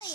Ready?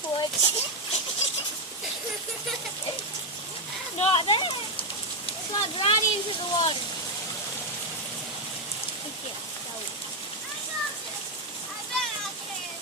Put. Not that. Slide right into the water. Okay, so. I got this. I bet I can.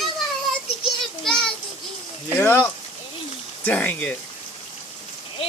I have to get it back again. Yep. Dang it.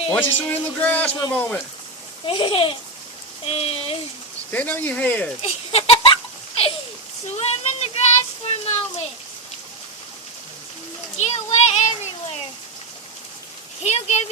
Why don't you swim in the grass for a moment? Stand on your head. Swim in the grass for a moment. Get wet everywhere. He'll give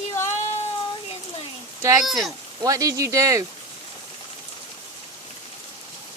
you all his money. Jackson, what did you do?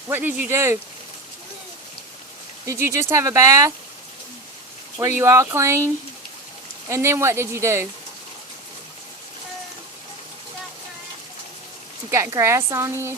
What did you do? Did you just have a bath? Were you all clean? And then what did you do? You got grass on you?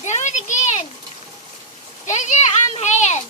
Do it again. Stick your head.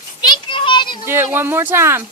Stick your head in the Do it water. one more time.